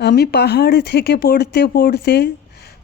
আমি পাহাড় থেকে পড়তে পড়তে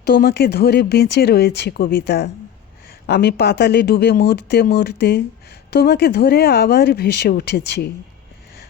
তোমাকে ধরে বেঁচে রয়েছি কবিতা। আমি পাতালে ডুবে মরতে মরতে তোমাকে ধরে আবার ভেসে উঠেছি।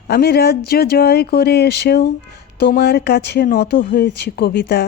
আমি রাজ্য জয় করে এসেও তোমার কাছে নত হয়েছি কবিতা।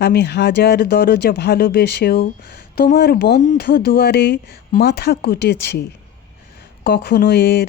আমি হাজার দরজা ভালোবেসেও তোমার বন্ধ দুয়ারে মাথা কুটেছি। কখনো এর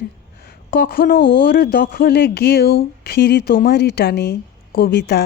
কখনো ওর দখলে গিয়েও ফিরি তোমারই টানে কবিতা।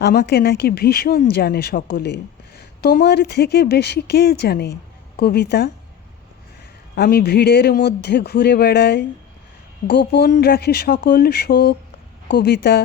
আমাকে নাকি ভীষণ জানে সকলে, তোমার থেকে বেশি কে জানে কবিতা। আমি ভিড়ের মধ্যে ঘুরে বেড়াই, গোপন রাখি সকল শোক কবিতা।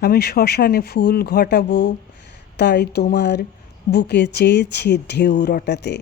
আমি শ্মশানে ফুল ঘটাবো, তাই তোমার বুকে চেয়েছি ঢেউ রটাতে।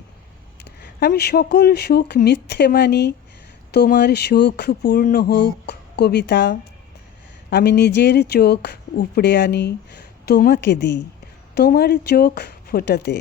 আমি সকল সুখ মিথ্যে মানি, তোমার সুখ পূর্ণ হোক কবিতা। আমি নিজের চোখ উপড়ে আনি, তোমাকে দিই তোমার চোখ ফোটাতে।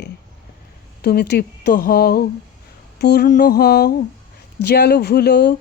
তুমি তৃপ্ত হও, পূর্ণ হও, জালো ভুলোক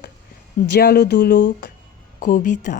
জালো দুলোক কবিতা।